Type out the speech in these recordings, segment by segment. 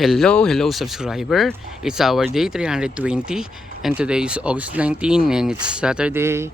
Hello subscriber. It's our day 320 and today is August 19 and it's Saturday.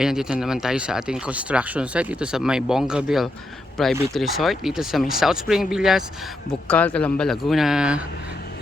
Ayan, dito naman tayo sa ating construction site dito sa may Bongabel Private Resort dito sa may South Spring Villas, Bukal, Calamba, Laguna.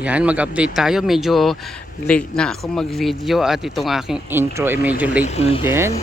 Ayan, mag-update tayo. Medyo late na ako mag-video at itong aking intro ay medyo late din.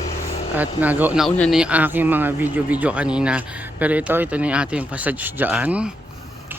At nauna na yung aking mga video kanina. Pero ito na yung ating passage dyan.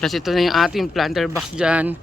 Kasi ito na yung ating planter box dyan.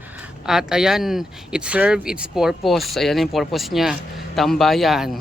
At ayan, it serve its purpose. Ayan yung purpose niya. Tambayan.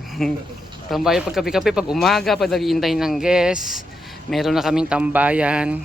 Tambayan pag kape-kape, pag umaga, pag naghihintay ng guest. Meron na kaming tambayan.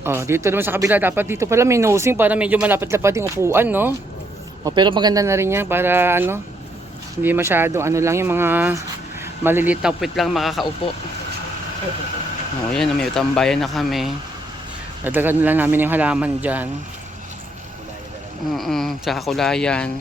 Oh, dito naman sa kabila, dapat dito pala may nosing para medyo malapit-lapit yung upuan, no? Oh, pero maganda na rin yan para ano, hindi masyado ano lang yung mga maliliit na upit lang makakaupo. Oh, yan, may tambayan na kami. Dadagan lang namin yung halaman dyan. Tsaka kulayan.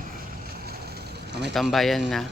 May tambayan na.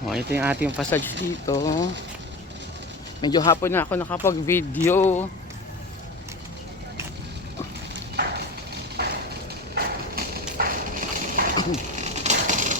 O, ito yung ating passage dito. Medyo hapon na ako nakapag-video.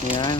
Yan.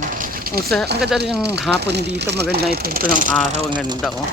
Ang ganda rin yung hapon dito. Maganda epekto ng araw. Ang ganda, oh.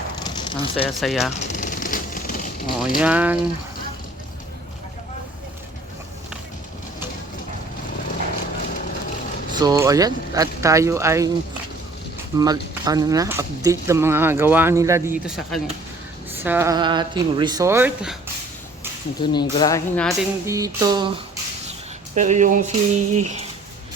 Ang saya-saya. O, yan. So, ayan. At tayo ay update ng mga gawa nila dito sa ating resort. Ito na yung garahe natin dito. Pero yung si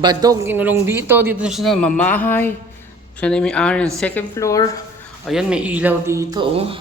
Badog, kinulong dito na siya na mamahay. Siya na may area ng second floor. Ayan, may ilaw dito, oh.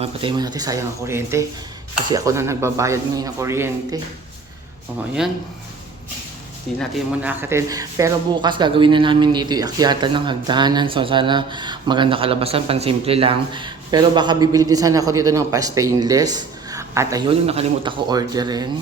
Patay mo natin, sayang ang kuryente. Kasi ako na nagbabayad ngayon ng kuryente. O, ayan. Hindi natin muna akatin. Pero bukas gagawin na namin dito yung akyatan ng hagdanan. So, sana maganda kalabasan, pansimple lang. Pero baka bibili din sana ako dito ng pa-stainless. At ayun, yung nakalimutan ko orderin.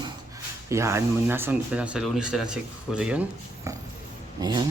Iyaan mo na. So, sa Lunes na lang siguro yun. Ayan.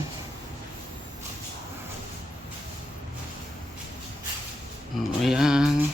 Ayan.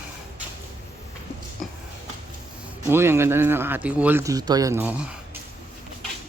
Uy, ang ganda na ng ating wall dito. Ayan, oh.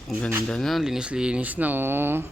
Ang ganda na. Linis-linis na, oh.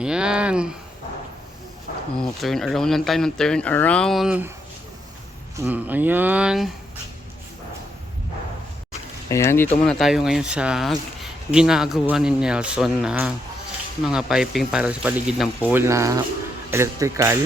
Ayan. Oh, turn around lang tayo ng turn around. Ayan. Ayan, dito muna tayo ngayon sa ginagawa ni Nelson na mga piping para sa paligid ng pole na electrical.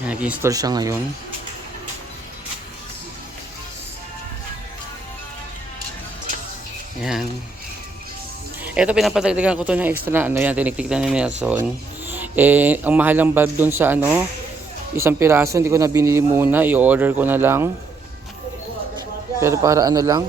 Nag-install siya ngayon. Ayan. Ito pinapatagdagan ko to ng extra ano yan, tiniktik na ni Nelson. Ang mahal ng bulb dun sa ano, isang piraso, hindi ko na binili muna, i-order ko na lang. Pero para ano lang,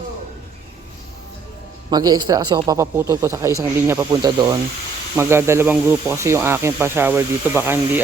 mag-extra kasi ako papaputol ko sa isang linya papunta doon. Magdadalawang grupo kasi yung aking pa-shower dito, baka hindi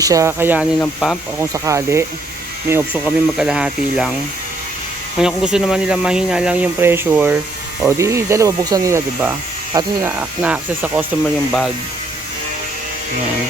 siya kayanin ng pump o kung sakali, may option kami magkalahati lang. Kaya kung gusto naman nila mahina lang yung pressure, o di dalawa buksan nila, diba? At na-access sa customer yung bulb. Yan.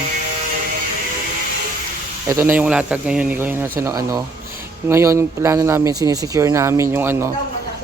Ito na yung latag ngayon ni Kuya Nelson ng ano. Ngayon, plano namin, sinisecure namin yung ano,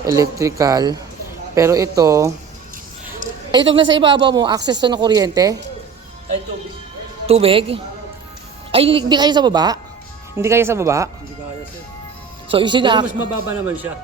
electrical. Pero ito, ay itong nasa ibabaw mo, access to ng kuryente? Ay, tubig. Tubig? Ay, hindi kaya sa baba? Hindi kaya sa baba? Hindi kaya siya. So, Pero mas mababa naman siya.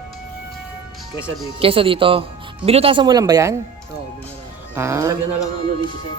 Kesa dito. Binutasan mo lang ba yan? Oo, binutasan. Ah. Lagyan na lang ano dito siya.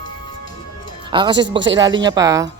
Kasi pag sa ilalim niya pa,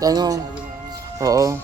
ano, oo.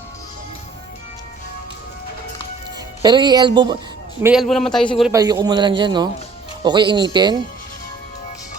Pero may elbow naman tayo siguro, pag-yuko mo na lang dyan, no? Okay, initin.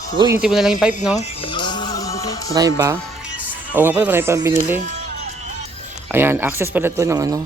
Siguro initin mo na lang yung pipe, no? Marami ba? Oo nga pala, marami pa binili. Ayan, access pala to ng ano,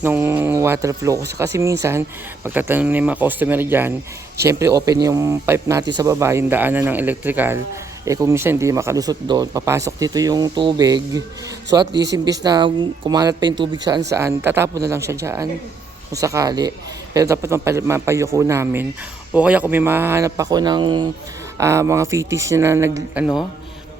ng water flow. Kasi minsan, pagtatanong ng mga customer dyan, syempre open yung pipe natin sa baba, yung daanan ng electrical. Kung minsan hindi makalusot doon, papasok dito yung tubig. So at least, imbis na kumalat pa yung tubig saan-saan, tatapon na lang siya dyan kung sakali. Pero dapat mapayuko namin. O kaya kung may mahanap ako ng mga fetish na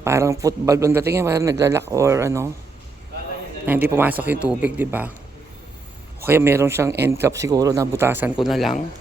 parang football ang dating, parang naglalak or ano, na hindi pumasok yung tubig, di ba? O kaya meron siyang end cap siguro na butasan ko na lang.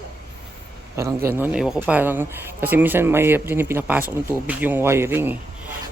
Parang ganun. Ewan ko parang, kasi minsan mahirap din yung pinapasok ng tubig yung wiring eh.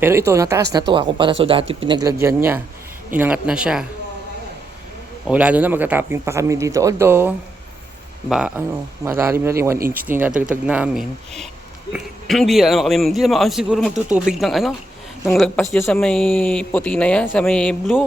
Pero ito, nataas na to kumpara sa dati pinaglagyan niya. Inangat na siya. O lalo na magta-tapping pa kami dito. Although, malalim na rin, 1 inch din nadagdag namin. Hindi naman ako siguro magtutubig ng ng lagpas dyan sa may puti na yan, sa may blue.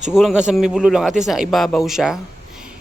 Siguro hanggang sa may blue lang, at least na ibabaw siya.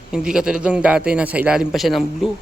Hindi katulad ng dati na sa ilalim pa siya ng blue.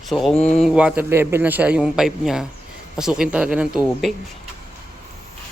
So kung water level na siya yung pipe niya, pasukin talaga ng tubig.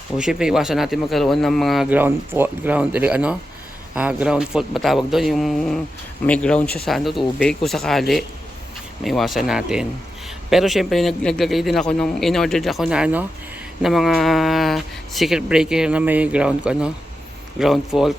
O syempre iwasan natin magkaroon ng mga ground fault ba tawag doon, yung may ground siya sa tubig kung sakali. May iwasan natin. Pero syempre naglagay din ako in-order ako na na mga circuit breaker na may ground ground fault.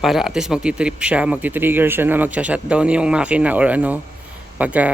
Para at least magti-trigger siya na magsha-shutdown yung makina or pagka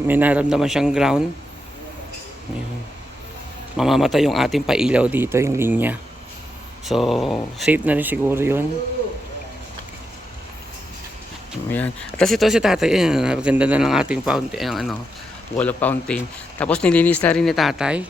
may naramdaman siyang ground. Ayun. Mamamatay yung ating pailaw dito, yung linya. So, safe na rin siguro yun. Ayan. At ito si tatay, napaganda na ng ating fountain, wall of fountain. Tapos nilinis na rin ni tatay.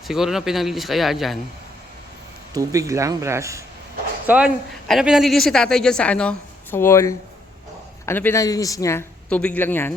Siguro na pinanglinis kaya dyan. Tubig lang, brush. Son, ano pinanlinis si tatay dyan sa sa wall? Ano pinanlinis niya? Tubig lang yan?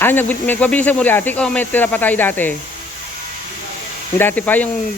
Nagpabili sa muriatic o may tira pa tayo dati? Yung dati pa yung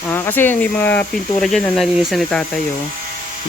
kasi may mga pintura dyan na nalinis na ni tatay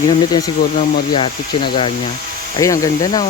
Ginamit yan siguro ng muriatic, sinaga niya. Ayun, ang ganda na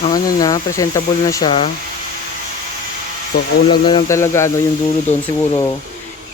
Ang presentable na siya. So kulang na lang talaga yung dulo doon, siguro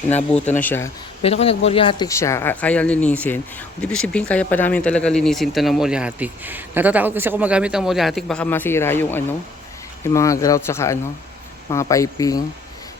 inabutan na siya. Pero kung nag-muriatic siya, kaya linisin. Ibig sabihin kaya pa namin talaga linisin to ng muriatic. Natatakot kasi ako magamit ng muriatic, baka masira yung yung mga grout saka mga piping.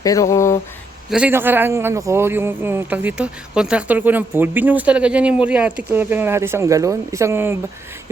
Pero kasi nakaraang yung tag dito, contractor ko ng pool, binuhos talaga diyan yung muriatic talaga ng lahat isang galon, yung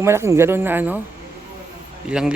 malaking galon na ilang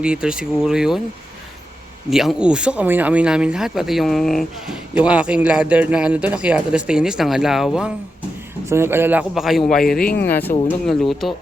liter siguro yun. Di ang usok, amoy na amoy namin lahat, pati yung aking ladder na doon, nakiyata na stainless, nangalawang. So nag-alala ko baka yung wiring nasunog, naluto.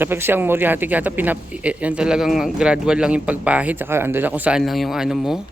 Dapat kasi ang muriatic yata yan talagang gradual lang yung pagpahid, saka ando na kung saan lang yung mo.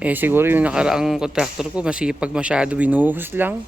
Siguro yung nakaraang contractor ko masipag masyado, binuhos lang.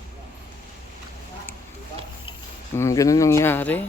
Ganun nangyari.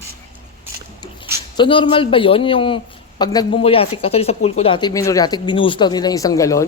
So normal ba yon yung pag nagmumuriatic, actually sa pool ko dati, minuriatic, binuhos lang nilang 1 galon?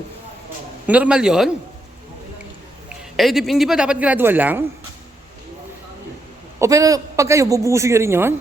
Normal yon? Hindi ba dapat gradual lang? O pero pag kayo, bubuhusin nyo rin yon?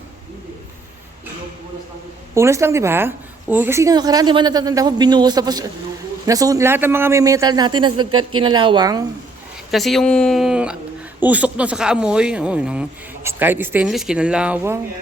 Punas lang, di ba? Kasi nakaraan, di ba natatanda mo, binuhos, tapos lahat ng mga may metal natin na kinalawang. Kasi yung usok nun sa kaamoy, kahit stainless, kinalawang.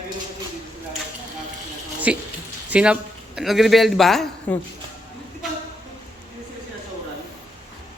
Nag-rebelde ba?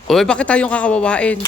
Bakit tayong kakawawain?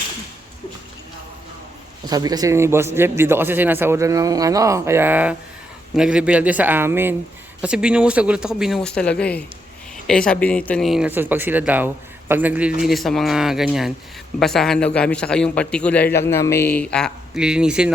Sabi kasi ni Boss Jeff, dito kasi sinasawadan ng kaya nag-rebelde sa amin. Kasi binuhos, nagulat ako, binuhos talaga sabi nito ni Nelson, pag sila daw, pag naglilinis sa mga ganyan, basahan daw gamit, saka yung particular lang na may lilinisin,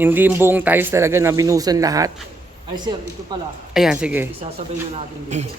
Hindi yung buong tiles talaga na binuhusan lahat. Ay sir, ito pala. Ayan, sige. Isasabay na natin dito.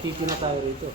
Titi na tayo rito.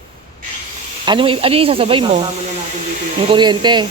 Ano yung isasabay mo? Isasama na natin dito Yung kuryente.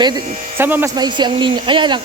Pwede, sama mas maiksi ang linya. Kaya lang,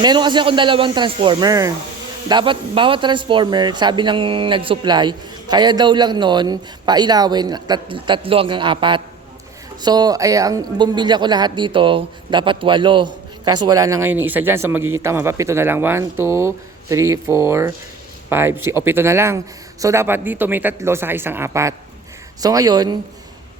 meron kasi akong 2 transformer. Dapat bawat transformer, sabi ng nag-supply, kaya daw lang nun, pailawin, 3 hanggang 4. So, ang bumbilya ko lahat dito, dapat 8. Kaso wala na ngayon yung isa dyan, so magiging tama pa, 7 na lang. 1, 2, 3, 4, 5, 6, 7 na lang. So dapat dito may 3 saka 1 4. So ngayon,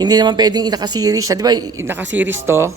hindi naman pwedeng naka-series siya. Di ba naka-series to?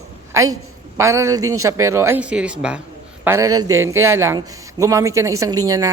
Parallel din siya, pero series ba? Parallel din, kaya lang, gumamit ka ng isang linya na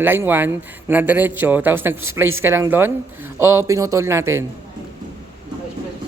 line 1 na diretso, tapos nag-splice ka lang doon, o pinutol natin?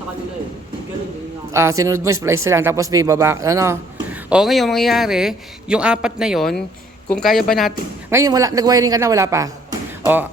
sa kanila Sinunod mo, splice lang, tapos may baba, ngayon, mangyayari, yung 4 na yon, kung kaya ba natin, ngayon, nag-wiring ka na, wala pa.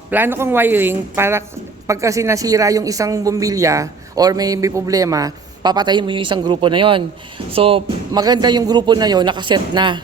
Plano kong wiring, para pag kasi nasira yung isang bumbilya, or may problema, papatayin mo yung isang grupo na yon. So, maganda yung grupo na yon nakaset na.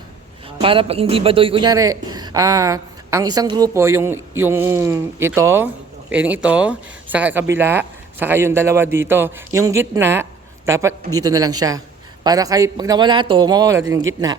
Para pag hindi badoy, kunyari, ang isang grupo, yung ito, pwedeng ito, sa kabila, saka yung dalawa dito. Yung gitna, dapat dito na lang siya. Para kahit pag nawala to, mawawala din yung gitna.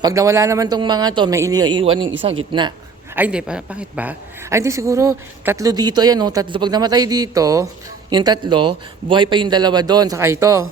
Pag nawala naman tong mga to, may iiwan yung isang gitna. Ay hindi, pangit ba? Ay hindi, siguro, tatlo dito, ayan o, tatlo. Pag namatay dito, yung tatlo, buhay pa yung dalawa doon, saka ito.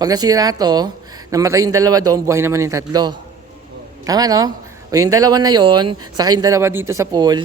Pag nasira to, namatay yung dalawa doon, buhay naman yung tatlo. Tama no? O yung dalawa na yon, saka yung dalawa dito sa pool,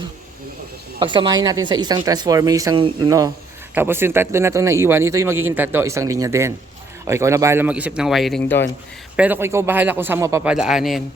pagsamahin natin sa isang transformer, isang no. Tapos yung tatlo na itong naiwan, ito yung magiging tatlo, isang linya din. O ikaw na bahala mag-isip ng wiring doon. Pero kung ikaw bahala kung saan mo papadaanin,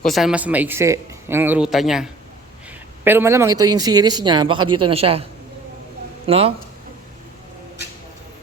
kung saan mas maiksi yung ruta niya. Pero malamang ito yung series niya, baka dito na siya. No?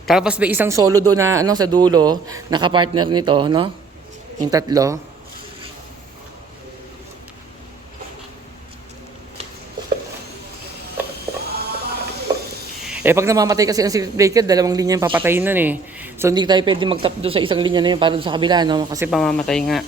Tapos may isang solo doon na ano sa dulo, nakapartner nito, no? Yung tatlo. Pag namamatay kasi ang circuit breaker, dalawang linya yung papatayin nun eh. So hindi tayo pwede mag-tap doon sa isang linya na yun para doon sa kabila, no? Kasi pamamatay nga.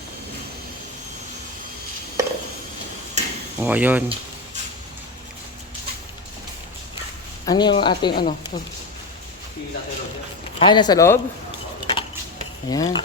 O, ayun. Ano yung ating ano? Nasa loob? Ayan.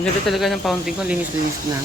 Ang ganda talaga ng fountain ko, linis-linis na.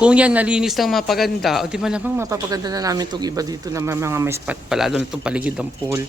Kung yan nalinis ng mapaganda, o di malamang mapapaganda na namin itong iba dito na mga may spot pa, lalo na itong paligid ng pool.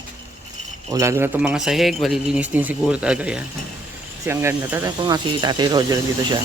O lalo na itong mga sahig, malilinis din siguro talaga yan. Kasi ang ganda. Tata ko nga si Tatay Roger, dito siya.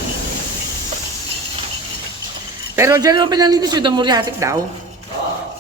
Pero Roger, ano pinalinis yun? Moriatic daw?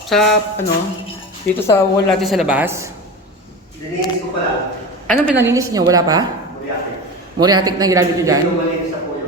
Sa, ano, dito sa wall natin sa labas? Nilinis ko pala. Anong pinalinis niyo? Wala pa? Moriatic. Moriatic na ginamit niyo dyan? Yung malinis sa puyo.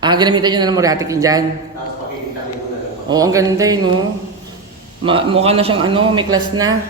Ginamitan niyo na ng Moriatic yun dyan? Tapos pakikitabi ko na lang. Oo, ang ganda yun, no? Mukha na siyang ano, may class na.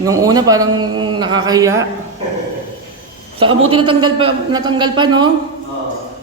Nung una parang nakakahiya. Sa kabuti natanggal pa, no? Oo.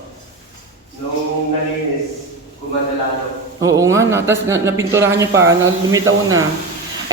Nung nalinis, gumanda lalo. Oo nga, tapos napinturahan niya pa, lumitaw na.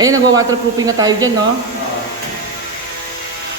Ayun, nagwa-waterproofing na tayo dyan, no?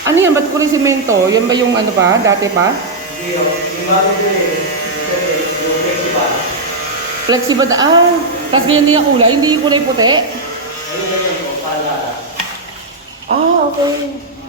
Ano yan? Ba't ko rin semento? Yan ba yung ano pa? Dati pa? Hindi yun. Yung bago din eh. Yung flexible. Flexible na, tapos ganyan din ang kulay, hindi yung kulay puti. Ano ba yun po? Pala. Okay.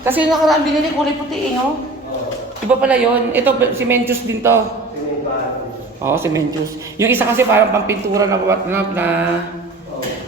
Kasi yung nakaraan binili kulay puti, no? Oo. Iba pala yun. Ito, cementos din to. Sinintahan. Oo, cementos. Yung isa kasi parang pampintura na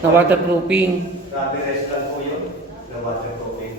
waterproofing. Grabe restaurant po yun. Na waterproofing.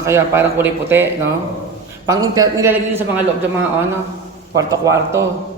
Kaya parang kulay puti, no? Nilalagay din sa mga loob ng mga ano, kwarto-kwarto.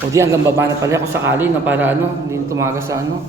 O di hanggang baba na pala kung sakali na para ano, hindi tumagas sa ano.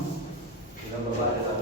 Ilang baba na lang.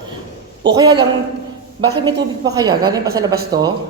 O kaya lang, bakit may tubig pa kaya? Galing pa sa labas to?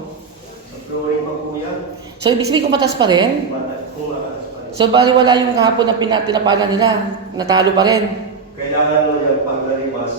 Sa flooring pa po yan. So ibig sabihin kung mataas pa rin? Kung mataas pa rin. So bali wala yung kahapon na pinapala nila, natalo pa rin. Kailangan mo yan pag nalimas,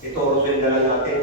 itorosin na lang natin.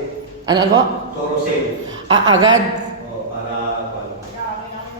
Ano ba? Torosin. Agad. O, para ano.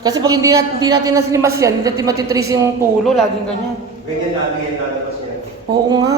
Kasi pag hindi natin nasilimas yan, hindi natin matitrace yung tulo, laging ganyan. Ganyan natin yan lalabas niya. Oo nga.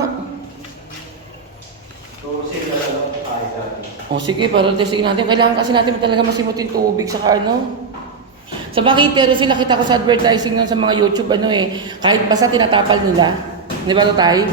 Torosin na lang ang kahit natin. O sige, para testing natin. Kailangan kasi natin talaga masimot yung tubig sa ano. Sa bakit, pero sila kita ko sa advertising nun sa mga YouTube, ano eh. Kahit basta tinatapal nila. Di ba ito tayo?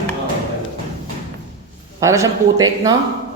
Para siyang putek, no?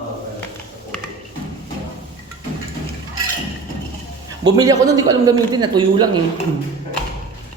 Bumili ako nun, di ko alam gamitin, natuyo lang eh.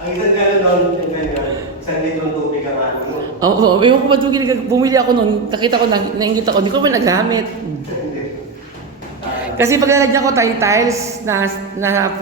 Ang isang gano'n doon, yung ganyan, isang litrong tubig ang ano mo. Oo, ewan ko ba bumili ako nun, nakita ko, naingit ako, hindi ko ba nagamit. Kasi pag lalagyan ko tayo tiles na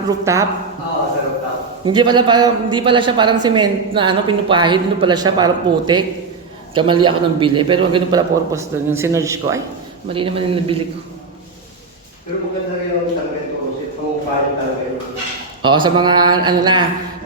rooftop, Oo, sa rooftop. hindi pala siya parang cement na ano, pinupahid, hindi pala siya parang putek. Kamali ako ng bili, pero ganun pala purpose doon. Yung sinerge ko, ay, mali naman yung nabili ko. Pero maganda rin yung talaga torosin, kung paano talaga yun. Oo, sa mga ano na,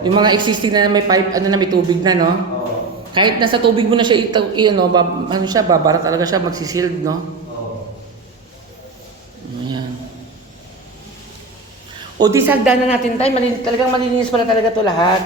yung mga existing na may pipe, ano na may tubig na, no? Oo. Kahit nasa tubig mo na siya babara talaga siya, magsisild, no? Oo. Ayan. O di sagda na natin tayo, talagang malinis pala talaga to lahat.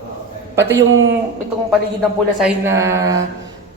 Okay. Pati yung itong paligid ng pulasahin na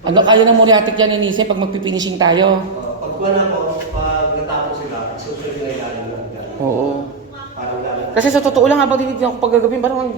Ano kaya ng Moriatic yan inisip pag magpifinishing tayo? Pag kuha na po, pag natapos sila, susunod na ilalim na. Oo. Parang lalim. Kasi sa totoo lang habang tinitignan ko paggagawin, parang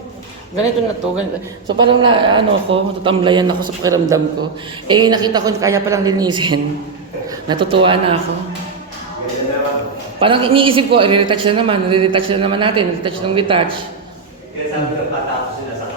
ganito na to. Ganito. So parang na ano ko, tutamlayan ako sa pakiramdam ko. Eh nakita ko kaya palang linisin. Natutuwa na ako. Ganyan naman. Parang iniisip ko, i-retouch na naman natin, retouch ng retouch. Kaya sabi na patapos sila sa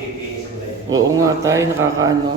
PPA sila. Oo nga tayo, nakakaano.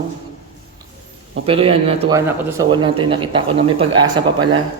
O, pero yan, natuwa na ako doon sa wall natin, nakita ko na may pag-asa pa pala.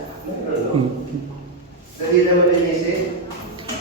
Dali naman inisip.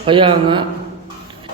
Kaya nga.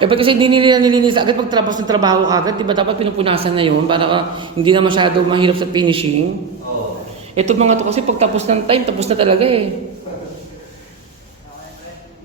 Eh, ba't kasi hindi nila nilinis agad pag tapos ng trabaho kagad, di ba dapat pinupunasan na yun para hindi na masyado mahirap sa finishing? Oo. Ito mga to kasi pag tapos ng time, tapos na talaga eh.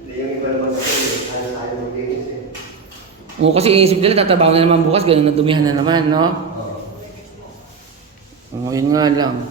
Hindi yung iba naman kasi, ano tayo mag-inis eh. Oo, kasi inisip nila, tatabaho na naman bukas, ganun na dumihan na naman, no? Oo. Oo, yun nga lang.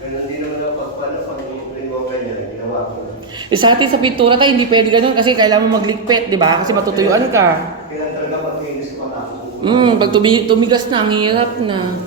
Ganun din naman ang pag linggo ganyan, ginawa ko. Eh, sa atin sa pintura tayo, hindi pwede ganun kasi kailangan mo magligpit, di ba? Kasi matutuyuan ka. Kaya talaga pag-inis ko matapos. Pag tumigas na, ang hirap na.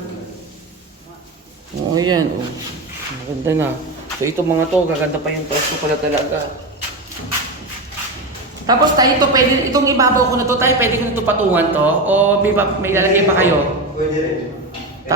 Oo, yan. Oh. Maganda na. So, ito mga to, gaganda pa yung toast ko pala talaga. Tapos tayo ito, pwede, itong ibabaw ko na to, tayo pwede ko na ito patungan to? O may lalagay pa kayo? Pwede rin. Ito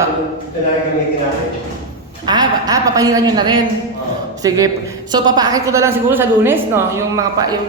talaga gamitin natin. Papahiran nyo na rin. Oo. Sige. So, papaakit ko na lang siguro sa Lunes, no? Yung yung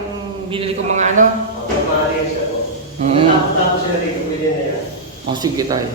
binili ko mga ano. Maalis na po. Mm. Tapos sila dito, pwede na yan. O, sige tayo.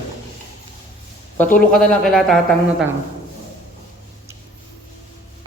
Patulong ka na lang kila tatang na tang.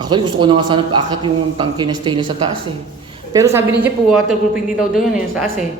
Actually, gusto ko na nga sana paakit yung tangke na stainless sa taas eh. Pero sabi ni Jeff, waterproofing din daw yun eh, sa taas eh.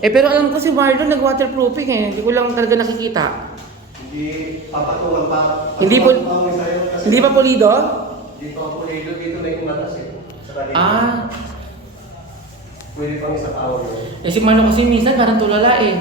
Pero alam ko si Marlon nag-waterproofing eh. Hindi ko lang talaga nakikita. Hindi papatungan pa. Hindi po- Hindi pa pulido? Hindi pa pulido. Dito may kumatas eh. Sa kanila. Ah. Pwede pang isa power. Eh si Marlon kasi minsan parang tulala eh.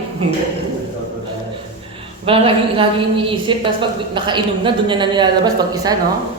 Parang lagi iniisip, tapos pag nakainom na, doon niya na nilalabas pag isa, no?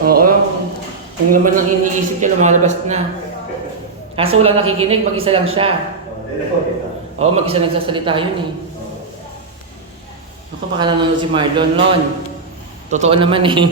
Oo. Yung laman ng iniisip niya, lumalabas na. Kaso wala nakikinig, mag-isa lang siya. Oo, mag-isa nagsasalita yun eh. Ako, baka nanonood si Marlon, Lon. Totoo naman eh.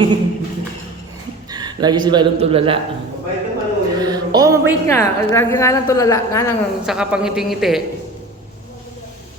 Lagi si Marlon tulala. Mabait naman o yun. Oo, mabait nga. Lagi nga lang tulala. Nga lang, sa kapangiti-ngiti.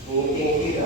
Ngiti-ngiti ka.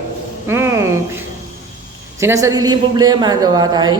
Sinasarili yung problema, daw tayo.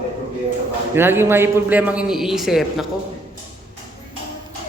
May problema sa bahay. Lagi may problema ang iniisip. Nako.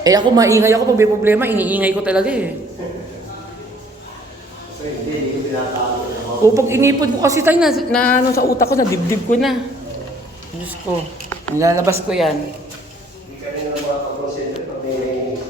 Eh ako, maingay ako pag may problema, iniingay ko talaga eh. So hindi ko tinatawag. O pag inipon ko kasi tayo na ano sa utak ko, na dibdib ko na. Diyos ko, nilalabas ko yan. Hindi ka rin naman makapag-consider pag may naiinip.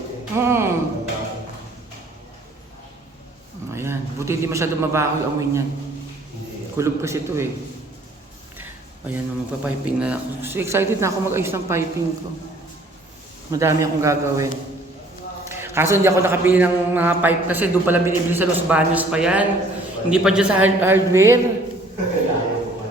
Ayan, buti hindi masyado mabaho yung amoy niyan. Kulog kasi ito eh. Ayan, magpa-piping na ako. So excited na ako mag-ayos ng piping ko. Madami akong gagawin. Kaso hindi ako nakabili ng mga pipe kasi doon pala binibili sa Los Baños pa yan. Hindi pa dyan sa hardware.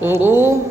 Oo.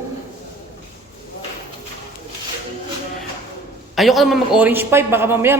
Ayoko naman mag-orange pipe, baka mamaya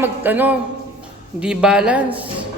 hindi balance.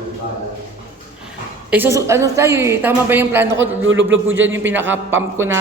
Ano tayo eh, tama ba yung plano ko? Lulublob ko dyan yung pinaka-pump ko na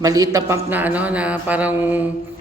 maliit na pump na na parang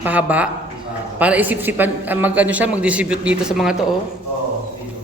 pahaba. Para isip-sipan, mag-distribute dito sa mga to, oh. Oo, dito.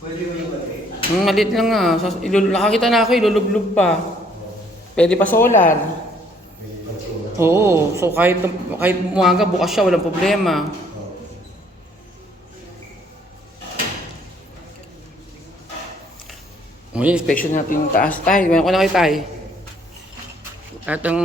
Pwede mo yung mali. Maliit lang nga. Nakakita na ako, ilulublob pa. Pwede pa solar. Oo, so kahit umaga, bukas siya, walang problema. Ngayon, inspection natin yung taas. Tay, meron ko na kayo, tay. At ang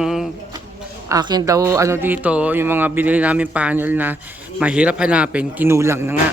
akin daw, dito, yung mga binili namin panel na mahirap hanapin, kinulang na nga.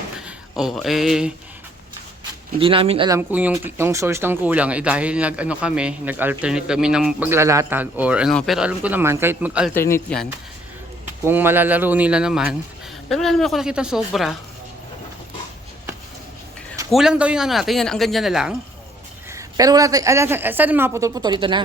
Hindi namin alam kung yung source ng kulang dahil nag-alternate kami ng paglalatag or pero alam ko naman kahit mag-alternate yan, kung malalaro nila naman, pero wala naman ako nakita sobra. Kulang daw yung natin, yan, ang ganyan na lang. Pero wala tayo, saan mga putol-putol? Ito na.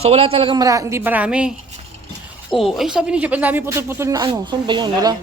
So wala talagang hindi marami. Sabi ni Jeff, ang dami putol-putol na saan ba yun? Wala.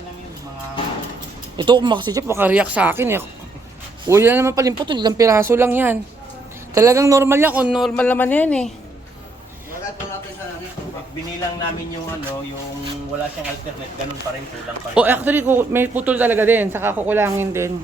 Ito, si Jeff, makareact sa akin eh. Yan naman pala yung putol, ilang piraso lang yan. Talagang normal yan, kung normal naman yan eh. binilang namin yung ano, yung wala siyang alternate, ganun pa rin, kulang pa rin. Oh, actually, may putol talaga din. Saka kukulangin din.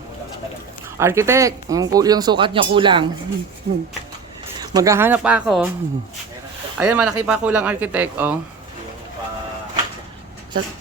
Architect, yung sukat niya kulang. Maghahanap pa ako. Ayan, malaki pa kulang, architect. Oh.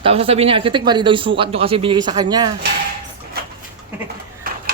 Tapos sasabihin ni architect, mali daw yung sukat nyo kasi binigay sa kanya.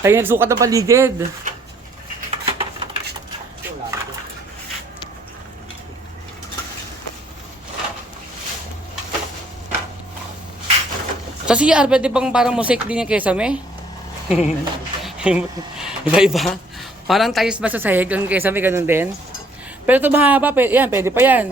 Kaya nagsukat ng paligid. Sa CR, pwede bang parang mosaic din yung kesame? Iba-iba. Parang tiles ba sa sahig ang kesame, ganun din. Pero ito mahaba, yan, pwede pa yan.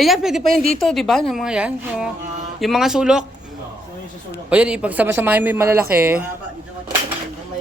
Eh yan, pwede pa yan dito, di ba? Yung mga yan, yung mga sulok. O yan, ipagsama-samahin mo yung malalaki.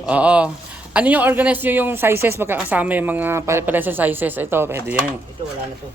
Oo. Ano yung organize nyo yung sizes magkakasama yung mga pare-pares yung sizes? Ito, pwede yan. Ito, wala na to.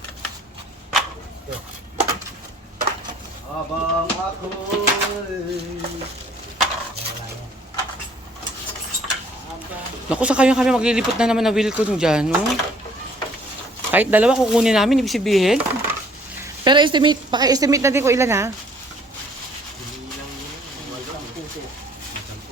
Habang ako'y... Naku, sa kayo kami maglilipot na naman na Wilcon dyan, no? Kahit dalawa kukunin namin, ibig sabihin. Pero estimate, paki-estimate natin kung ilan ha?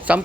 10.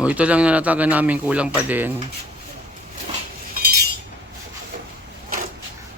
Oh, ito lang nalatagan namin, kulang pa din.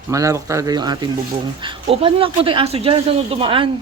Malawak talaga yung ating bubong. O, paano nakapunta yung aso dyan? Saan dumaan?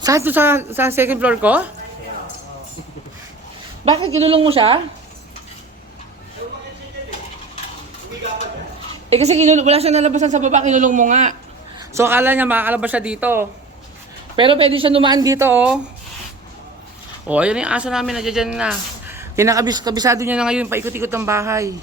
Saan to sa second floor ko? Bakit kinulong mo siya? Eh kasi wala siya nalabasan sa baba, kinulong mo nga. So akala niya makakalabas siya dito. Pero pwede siya dumaan dito, oh. Oh, ayun yung aso namin, nandiyan na. Kabisado niya na ngayon, paikot-ikot ng bahay.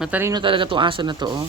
Matalino talaga tong aso na to, oh.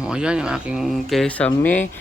Oh, ayan yung aking kesame.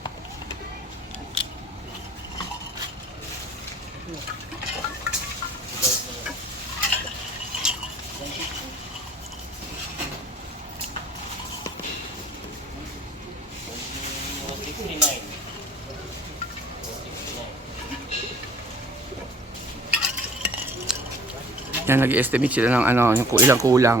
Yan, nag-estimate sila ng ano, yung ilang kulang.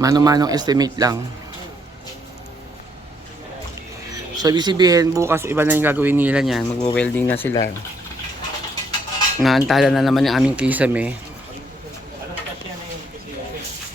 Mano-manong estimate lang. So, ibig sabihin, bukas iba na yung gagawin nila niyan. Magwo-welding na sila. Naantala na naman yung aming kisame.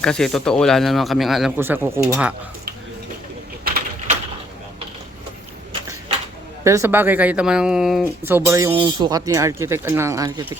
Kasi totoo, wala naman kaming alam kung saan kukuha. Pero sa bagay, kahit naman sobra yung sukat ni architect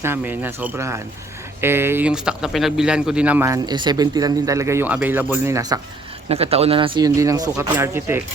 namin na sobrahan, eh yung stock na pinagbilhan ko din naman, eh 70 lang din talaga yung available nila. Nagkataon na lang yun din ang sukat ni architect.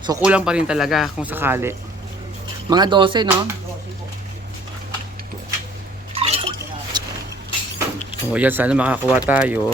So kulang pa rin talaga kung sakali. Mga 12, no? So yan, sana makakuha tayo.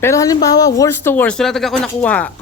Pero halimbawa, worst to worst, wala talaga ako nakuha.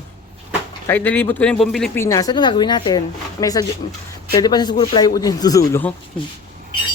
Kahit nalibot ko na yung buong Pilipinas, ano gagawin natin? Pwede pa na siguro plywood yung dudulo.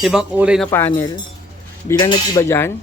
Ibang kulay na panel. Bilang nag-iba dyan.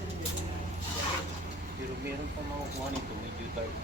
Pero meron pa makukuha nito, medyo dark.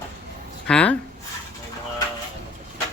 Ha? May mga ano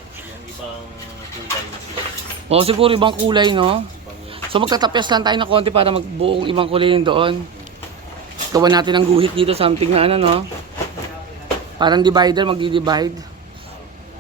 kasi, yung ibang kulay yung sila. O siguro ibang kulay, no? So magtatapyas lang tayo ng konti para magbuong ibang kulay yung doon. Gawa natin ng guhit dito, something na ano, no? Parang divider, magdi-divide.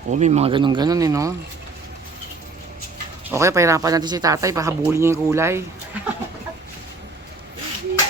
Oh, may mga ganun-ganun eh, no? Okay, pahirapan natin si tatay, pahabulin niya yung kulay.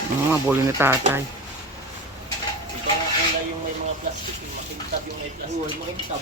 Mabulin ni tatay. Ibang kulay yung may mga plastic, yung makintab yung may plastic. Makintab.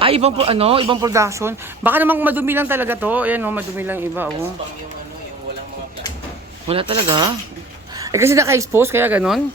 Ay, ibang production. Baka namang madumi lang talaga to. Ayan, no, madumi lang iba, oh. Pang yung ano, yung walang mga plastic. Wala talaga. Eh kasi naka-expose, kaya ganon.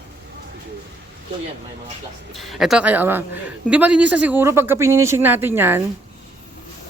So yan, may mga plastic. Ito kaya hindi malinis na siguro pagka pinishing natin yan.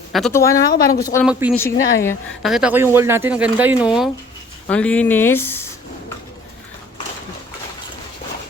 Natutuwa na ako, parang gusto ko na mag-finishing na ay. Nakita ko yung wall natin, ang ganda yun, oh. Ang linis.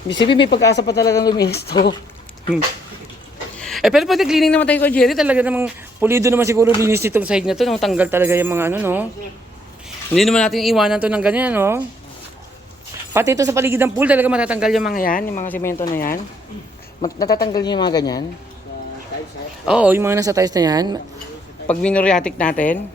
Bisibi, may pag-asa pa talagang luminis to. Pero pag cleaning naman tayo kay Jerry, talaga namang pulido naman siguro linis nitong side na to. Tanggal talaga yung mga ano, no. Hindi naman natin iwanan to ng ganyan, no. Pati ito sa paligid ng pool, talaga matatanggal yung mga yan, yung mga semento na yan. Natatanggal yung mga ganyan. Oo, yung mga nasa tiles na yan. Pag minoriatic natin.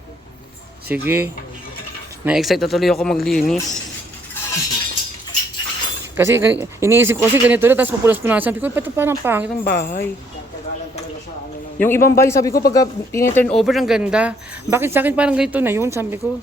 Sige. Na-excite na tuloy ako maglinis. Kasi iniisip ko kasi ganito na, tapos papulas-punasan. Sabi ko, ito parang pangit ang bahay. Yung ibang bahay, sabi ko, pag tiniturn over, ang ganda. Bakit sa akin parang ganito na yun, sabi ko.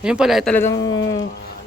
Ayun pala, talagang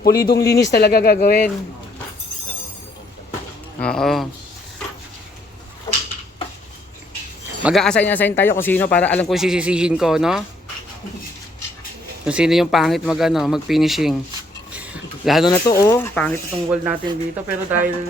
pulidong linis talaga gagawin. Oo. Mag-a-assign tayo kung sino para alam kung sisisihin ko, no? Kung sino yung pangit mag-finishing. Lalo na to, oh, pangit itong wall natin dito, pero dahil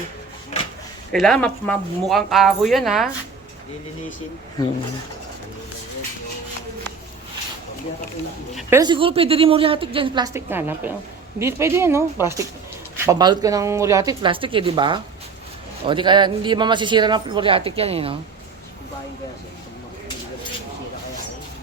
kailangan mukhang kahoy yan, ha? Lilinisin. Pero siguro pwede rin muriatic dyan, plastic nga lang. Pero hindi pwede yan, no? Plastic. Pabalot ka ng muriatic, plastic eh, di ba? O di kaya hindi masisira ng muriatic yan, eh, no? Kubahin kaya sa sira kaya.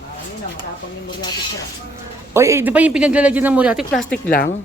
Ano na, matapang yung muriatic siya. Oy, di ba yung pinaglalagyan ng muriatic, plastic lang?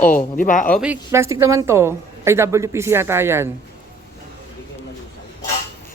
Oh, di ba? Oh, plastic naman to. Ay, WPC yata yan.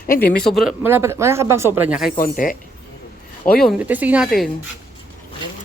Hindi, may sobra, wala ka bang sobra niya kahit konti? O yun, testing natin.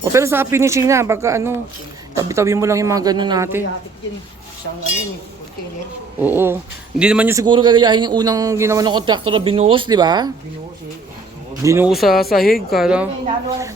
O pero sa finishing na, baka ano, tabi-tabi mo lang yung mga ganun natin. Muriatic yan. Isang ano yun, container. Oo. Hindi naman yung siguro gagayahin yung unang ginawa ng kontraktor na binuhos, di ba? Binuhos eh. Binuhos sa sahig, kala.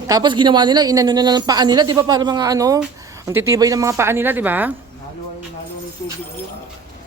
Tapos ginawa nila, inano na lang paa nila, di ba? Para mga ano, ang titibay ng mga paa nila, di ba? Nalo ng tubig yun.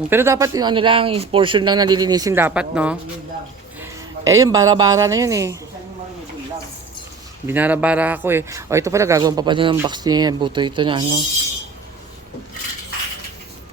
Pero dapat yung ano lang, yung portion lang nalilinisin dapat, no? Eh, yung bara-bara na yun eh. Binara-bara ako eh. O, ito pala, gagawin pa ng box niya. Buto ito na ano.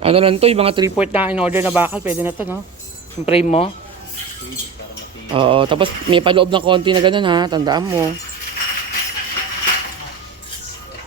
Ano lang to, yung mga 3-port na in-order na bakal, pwede na to, no? Yung frame mo. Oo, tapos may paloob ng konti na ganun ha, tandaan mo.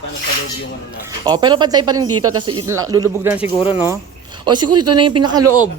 Paano sa loob yung ano natin? O, pero pantay pa rin dito, tapos lulubog na siguro, no? O, siguro ito na yung pinakaloob.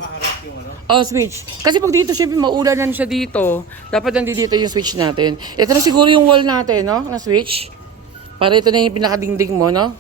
Oh, switch. Kasi pag dito syempre maulanan siya dito, dapat nandito yung switch natin. Ito na siguro yung wall natin, no? Na switch. Para ito na yung pinakadingding mo, no?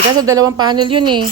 Kasi dalawang panel yun eh.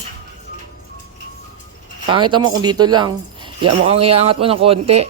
Pangita mo kung dito lang. Mukhang iangat mo ng konti.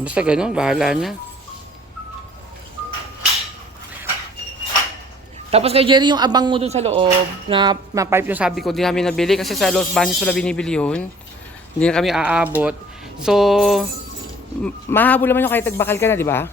Basta ganun, bahala na. Tapos kay Jerry, yung abang mo dun sa loob na pipe yung sabi ko, hindi namin nabili kasi sa Los Baños wala binibili yun. Hindi na kami aabot. So, mahabol naman yung kahit nagbakal ka na, di ba?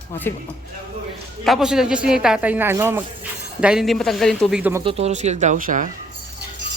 Tapos sila just ni tatay na ano, dahil hindi matanggal yung tubig doon, magtuturo seal daw siya.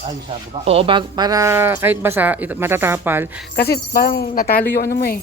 Ay, sa baba. Oo, para kahit basa, matatapal. Kasi parang natalo yung ano mo eh.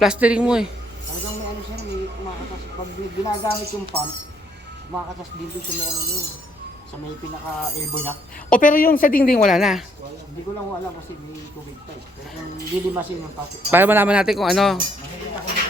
Plastering mo eh. Talagang may ano siya, may kumakatas. Pag ginagamit yung pump, kumakatas din doon sa may ano yun. Sa may pinaka-elbow niya. O pero yung sa dingding wala na. Hindi ko lang alam kasi may tubig pa eh. Pero kung lilimasin yung pasok. Para malaman natin kung ano.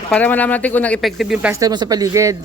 Para malaman natin kung effective yung plaster mo sa paligid.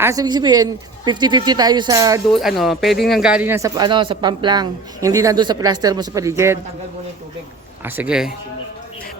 Sabi sabihin, 50-50 tayo sa ano, pwedeng nang galing na sa ano, sa pump lang. Hindi na doon sa plaster mo sa paligid. Tanggal mo na yung tubig. Sige.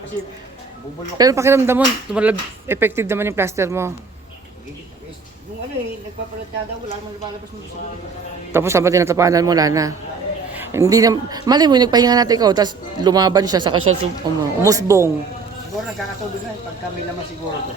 Kasi bubulok. Pero pakiramdam mo, effective naman yung plaster mo. Yung ano eh, nagpapalat niya daw, wala naman lumalabas mo sa mga. Tapos habang tinatapanan mo, wala na. Hindi na, mali mo, nagpahinga natin ikaw, tapos lumaban siya, saka siya umusbong. Siguro nagkakatulog na, pagka may laman siguro to.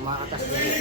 Kumakatas din.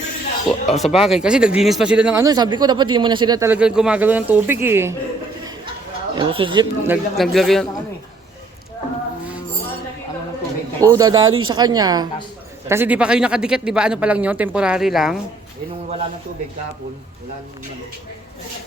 Sa bagay, kasi naglinis pa sila ng ano, sabi ko, dapat di mo na sila talaga gumagalaw ng tubig eh. Yung sa jeep, naglagay ng... Ano ng tubig? Oo, dadaloy sa kanya. Kasi di pa kayo nakadikit, di ba? Ano pa lang yun, temporary lang. Eh nung wala ng tubig kahapon, wala nang ano.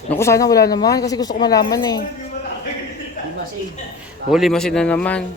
Naku, sana wala naman, kasi gusto ko malaman eh. Limasin. Huli masin na naman.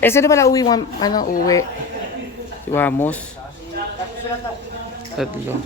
Saan na pala uwi mo, uwi? Si Wamos. Tatlo.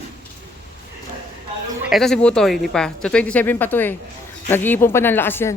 Eto si Butoy, di pa. So 27 pa to eh. Nag-iipon pa ng lakas yan.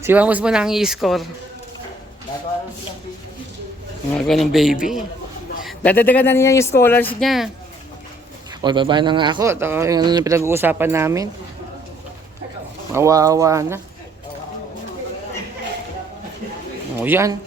Si Wamos mo na ang i-score. Mga ng baby. Dadadagan na niya yung scholarship niya. O, baba na nga ako. Ito yung pinag-uusapan namin. Kawawa na. O, yan.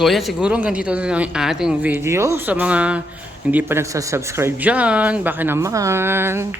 So ayan, siguro hanggang dito na lang yung ating video. Sa mga hindi pa nagsasubscribe dyan, baka naman.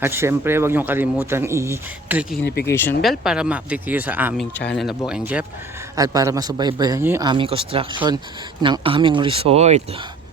At syempre, huwag niyong kalimutan i-click yung notification bell para ma-update kayo sa aming channel na Bong and Jeff. At para masubaybayan niyo yung aming construction ng aming resort.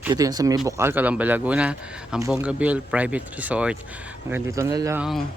Dito yan sa may Bukal, Calamba, Laguna, ang Bongabel Private Resort. Hanggang dito na lang.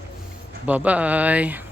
Bye-bye!